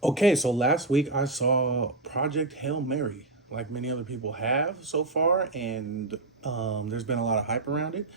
Okay, so last week I saw Project Hail Mary, like many other people have so far, and there's been a lot of hype around it.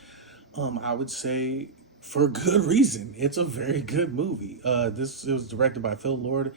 I would say for good reason. It's a very good movie. This it was directed by Phil Lord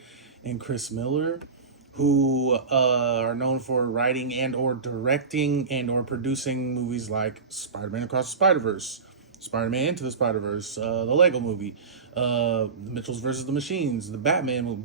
and Chris Miller, who are known for writing and or directing and or producing movies like Spider-Man Across the Spider-Verse, Spider-Man Into the Spider-Verse, the Lego Movie, Mitchells versus the Machines, the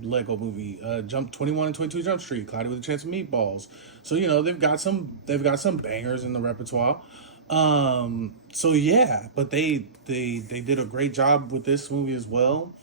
Lego Movie, Jump 21 and 22 Jump Street, Cloudy with a Chance of Meatballs. So they've got some bangers in the repertoire. So yeah, but they did a great job with this movie as well.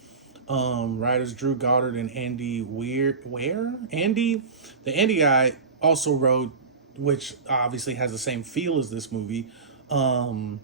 Writers Drew Goddard and Andy Weir. Where Andy, the Andy guy also wrote, which obviously has the same feel as this movie, The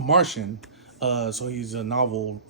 Martian. So he's an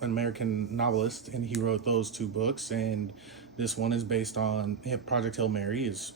American novelist, and he wrote those two books. And this one is based on Project Hail Mary is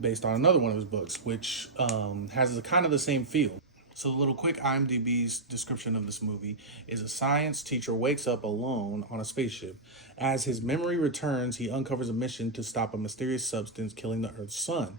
based on another one of his books, which has kind of the same feel. So, a little quick IMDb's description of this movie is a science teacher wakes up alone on a spaceship. As his memory returns, he uncovers a mission to stop a mysterious substance killing the Earth's sun,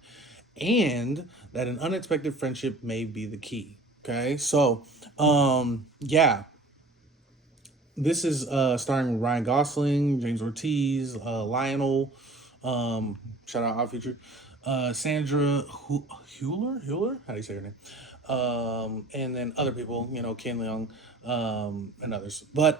and that an unexpected friendship may be the key. Okay, so yeah, this is starring Ryan Gosling, James Ortiz, Lionel, shout out Odd Future, Sandra Hewler, how do you say her name? And then other people, Ken Leung, and others. But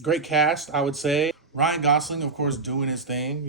great cast, I would say. Ryan Gosling, of course, doing his thing,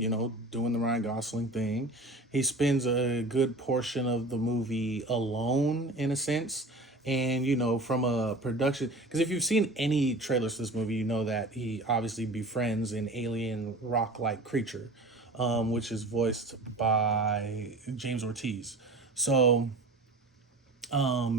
doing the Ryan Gosling thing. He spends a good portion of the movie alone, in a sense. And, from a production, because if you've seen any trailers for this movie, you know that he obviously befriends an alien rock like creature, which is voiced by James Ortiz. So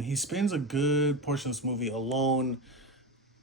he spends a good portion of this movie alone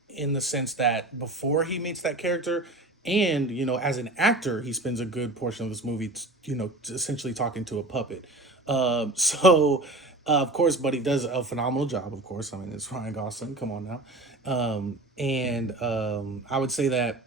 in the sense that before he meets that character, and as an actor, he spends a good portion of this movie, essentially talking to a puppet. So, of course, but he does a phenomenal job. Of course, I mean it's Ryan Gosling. Come on now, and I would say that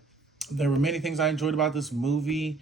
there were many things I enjoyed about this movie.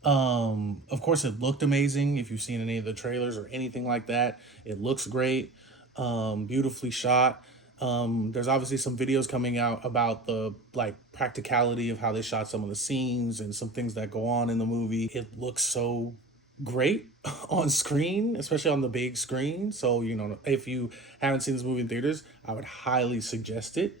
Of course, it looked amazing. If you've seen any of the trailers or anything like that, it looks great, beautifully shot. There's obviously some videos coming out about the like practicality of how they shot some of the scenes and some things that go on in the movie. It looks so great on screen, especially on the big screen. So if you haven't seen this movie in theaters, I would highly suggest it.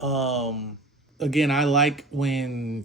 Again, I like when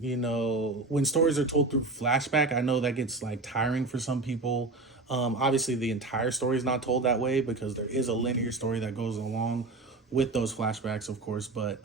stories are told through flashback. I know that gets like tiring for some people. Obviously, the entire story is not told that way because there is a linear story that goes along with those flashbacks, of course. But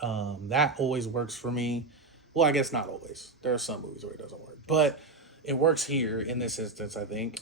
that always works for me. Well, I guess not always. There are some movies where it doesn't work, but it works here in this instance, I think.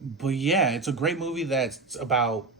But yeah, it's a great movie that's about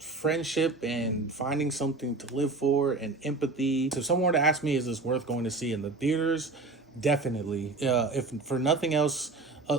friendship and finding something to live for and empathy. So if someone were to ask me, is this worth going to see in the theaters? Definitely. If for nothing else,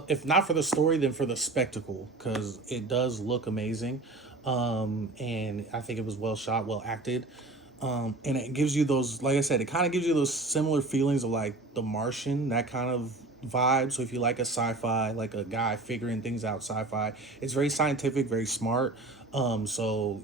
if not for the story, then for the spectacle, because it does look amazing. And I think it was well shot, well acted. And it gives you those, like I said, it kind of gives you those similar feelings of like The Martian, that kind of vibe. So if you like a sci-fi, like a guy figuring things out, sci-fi, it's very scientific, very smart. So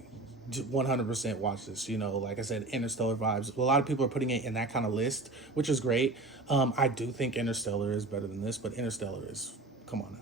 100% watch this. Like I said, Interstellar vibes. A lot of people are putting it in that kind of list, which is great. I do think Interstellar is better than this, but Interstellar is, come on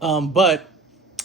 now. But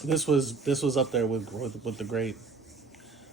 this was up there with the great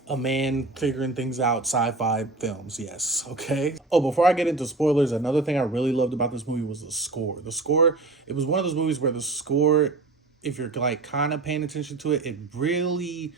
a man figuring things out sci-fi films. Yes. Okay. Oh, before I get into spoilers, another thing I really loved about this movie was the score. The score, it was one of those movies where the score, if you're like kind of paying attention to it, it really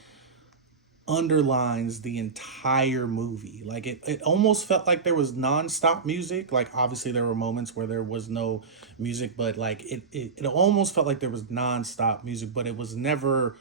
underlines the entire movie. Like it almost felt like there was nonstop music. Like obviously there were moments where there was no music, but like it almost felt like there was nonstop music, but it was never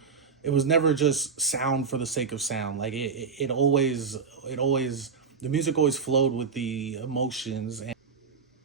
just sound for the sake of sound. Like it always the music always flowed with the emotions, and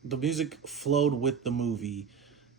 the music flowed with the movie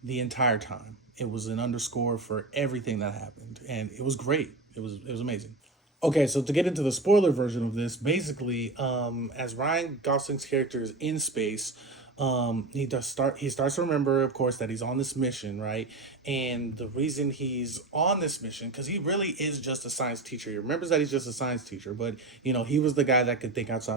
the entire time. It was an underscore for everything that happened, and it was great. It was amazing. Okay, so to get into the spoiler version of this, basically, as Ryan Gosling's character is in space, He starts to remember, of course, that he's on this mission, right? And the reason he's on this mission, because he really is just a science teacher. He remembers that he's just a science teacher, but he was the guy that could think outside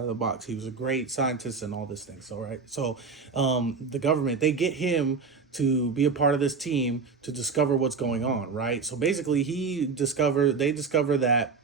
of the box. He was a great scientist and all this thing. So right, so the government, they get him to be a part of this team to discover what's going on, right? So basically, they discover that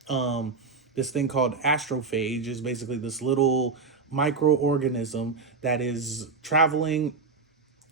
this thing called astrophage is basically this little microorganism that is traveling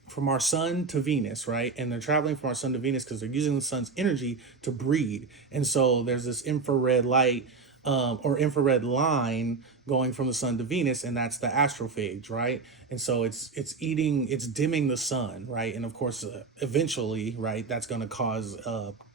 from our sun to Venus, right? And they're traveling from our sun to Venus because they're using the sun's energy to breed. And so there's this infrared light, or infrared line going from the sun to Venus, and that's the astrophage, right? And so it's dimming the sun, right? And of course, eventually, right, that's going to cause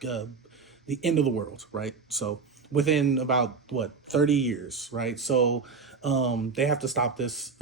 the end of the world, right? So within about what 30 years, right? So they have to stop this.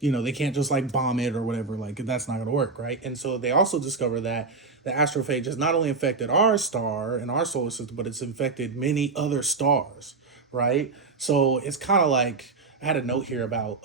They can't just like bomb it or whatever. Like that's not going to work, right? And so they also discover that the astrophage has not only infected our star and our solar system, but it's infected many other stars, right? So it's kind of like I had a note here about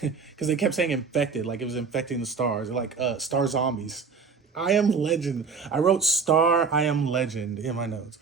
because they kept saying infected, like it was infecting the stars, like star zombies. I am legend. I wrote star I am legend in my notes.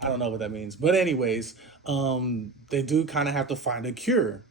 I don't know what that means. But anyways, they do kind of have to find a cure,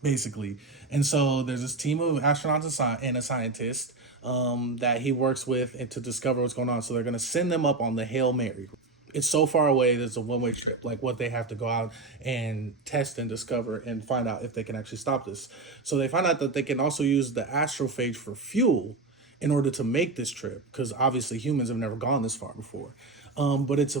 basically. And so there's this team of astronauts and a scientist that he works with and to discover what's going on. So they're going to send them up on the Hail Mary. It's so far away, there's a one way trip. Like what they have to go out and test and discover and find out if they can actually stop this. So they find out that they can also use the astrophage for fuel in order to make this trip because obviously humans have never gone this far before. But it's a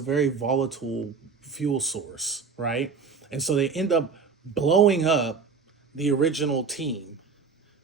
very volatile fuel source, right? And so they end up blowing up the original team,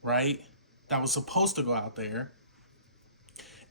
right? That was supposed to go out there.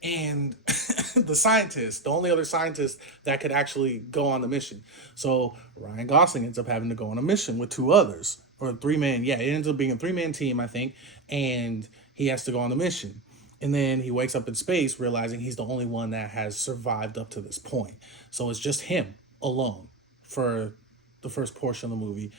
And the only other scientist that could actually go on the mission. So Ryan Gosling ends up having to go on a mission with two others, or three man. Yeah, it ends up being a three-man team, I think. And he has to go on the mission. And then he wakes up in space realizing he's the only one that has survived up to this point. So it's just him alone for the first portion of the movie,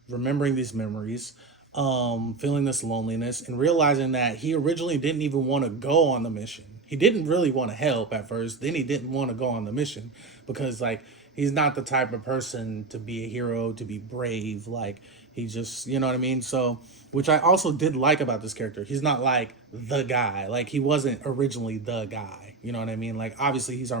remembering these memories, feeling this loneliness, and realizing that he originally didn't even want to go on the mission. He didn't really want to help at first. Then he didn't want to go on the mission because, like, he's not the type of person to be a hero, to be brave. Like, he just, you know what I mean? So, which I also did like about this character. He's not like the guy. Like, he wasn't originally the guy. You know what I mean? Like, obviously, he's our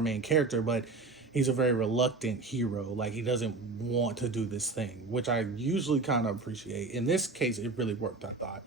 main character, but he's a very reluctant hero. Like he doesn't want to do this thing, which I usually kind of appreciate. In this case, it really worked, I thought.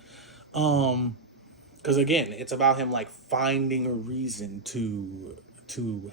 Because again, it's about him like finding a reason to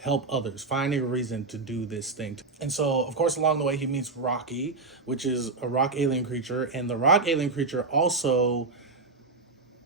help others, finding a reason to do this thing. And so, of course, along the way, he meets Rocky, which is a rock alien creature, and the rock alien creature also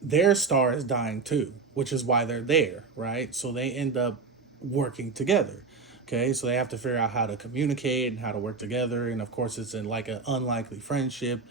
their star is dying too, which is why they're there, right? So they end up working together. Okay, so they have to figure out how to communicate and how to work together, and of course, it's in like an unlikely friendship.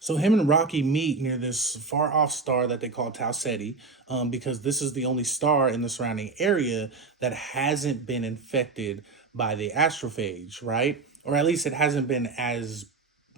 So him and Rocky meet near this far off star that they call Tau Ceti, because this is the only star in the surrounding area that hasn't been infected by the astrophage, right? Or at least it hasn't been as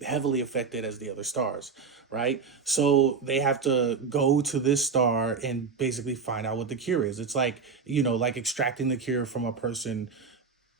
heavily affected as the other stars, right? So they have to go to this star and basically find out what the cure is. It's like, like extracting the cure from a person,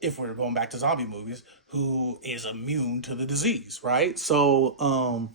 if we're going back to zombie movies, who is immune to the disease, right? So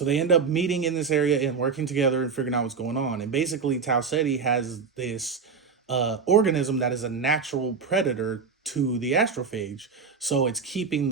they end up meeting in this area and working together and figuring out what's going on. And basically, Tau Ceti has this organism that is a natural predator to the astrophage. So it's keeping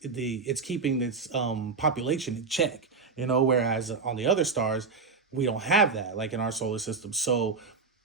it's keeping this population in check. Whereas on the other stars, we don't have that, like in our solar system. So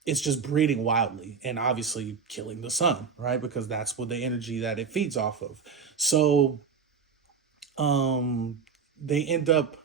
it's just breeding wildly and obviously killing the sun, right? Because that's what the energy that it feeds off of. So they end up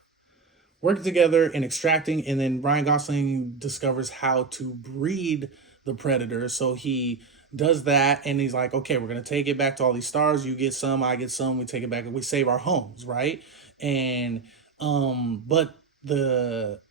working together and extracting, and then Ryan Gosling discovers how to breed the predator. So he does that, and he's like, okay, we're gonna take it back to all these stars. You get some, I get some. We take it back, and we save our homes, right? And but the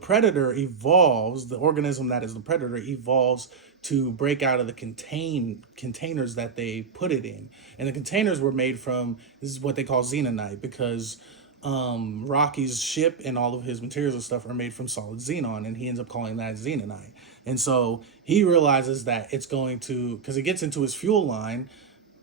predator evolves. The organism that is the predator evolves to break out of the containers that they put it in, and the containers were made from, this is what they call xenonite, because Rocky's ship and all of his materials and stuff are made from solid xenon, and he ends up calling that xenonite. And so he realizes that it's going to, because it gets into his fuel line,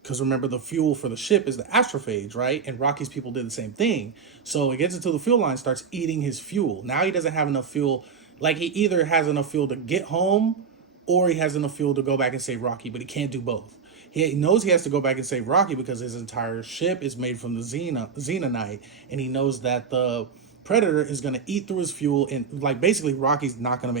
because remember the fuel for the ship is the astrophage, right? And Rocky's people did the same thing. So it gets into the fuel line, starts eating his fuel. Now he doesn't have enough fuel. Like he either has enough fuel to get home, or he has enough fuel to go back and save Rocky, but he can't do both. He knows he has to go back and save Rocky because his entire ship is made from the xenonite, and he knows that the predator is going to eat through his fuel, and like basically Rocky's not going to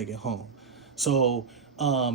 make it home. So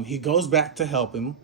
he goes back to help him.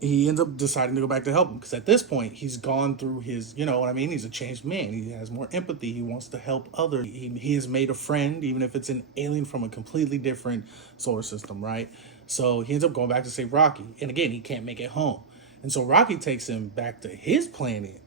He ends up deciding to go back to help him because at this point he's gone through his, you know what I mean, he's a changed man. He has more empathy. He wants to help others. He has made a friend, even if it's an alien from a completely different solar system, right? So he ends up going back to save Rocky, and again he can't make it home. And so Rocky takes him back to his planet,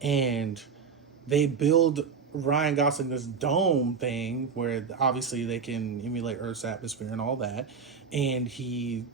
and they build Ryan Gosling this dome thing where obviously they can emulate Earth's atmosphere and all that. And he's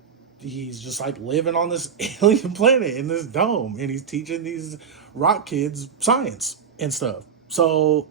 just like living on this alien planet in this dome, and he's teaching these rock kids science and stuff. So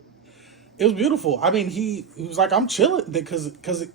it was beautiful. I mean, he was like, I'm chilling, because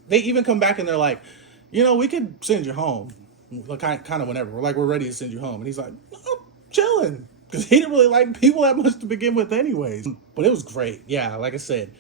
they even come back and they're like, you know, we could send you home, like kind of whenever. We're ready to send you home, and he's like, no, I'm chilling, because he didn't really like people that much to begin with, anyways. But it was great. Yeah, like I said,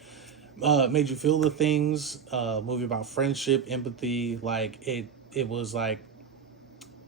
made you feel the things. Movie about friendship, empathy. Like it was like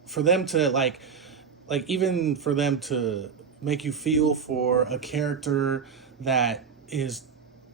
for them to like even for them to make you feel for a character that is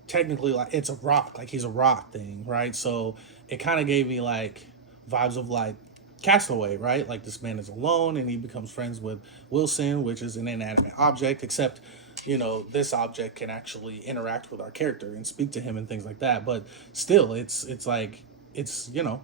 technically like it's a rock, like he's a rock thing, right? So it kind of gave me like vibes of like Castaway, right? Like this man is alone and he becomes friends with Wilson, which is an inanimate object, except you know this object can actually interact with our character and speak to him and things like that. But still, it's like it's you know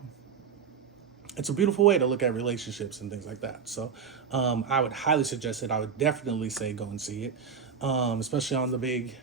it's a beautiful way to look at relationships and things like that. So I would highly suggest it. I would definitely say go and see it, especially on the big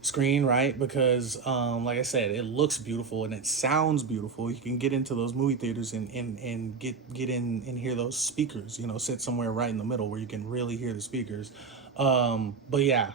screen, right? Because like I said, it looks beautiful and it sounds beautiful. You can get into those movie theaters and get in and hear those speakers, you know, sit somewhere right in the middle where you can really hear the speakers. But yeah,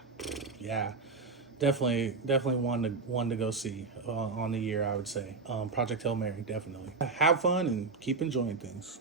definitely one to go see on the year, I would say. Project Hail Mary, definitely. Have fun and keep enjoying things.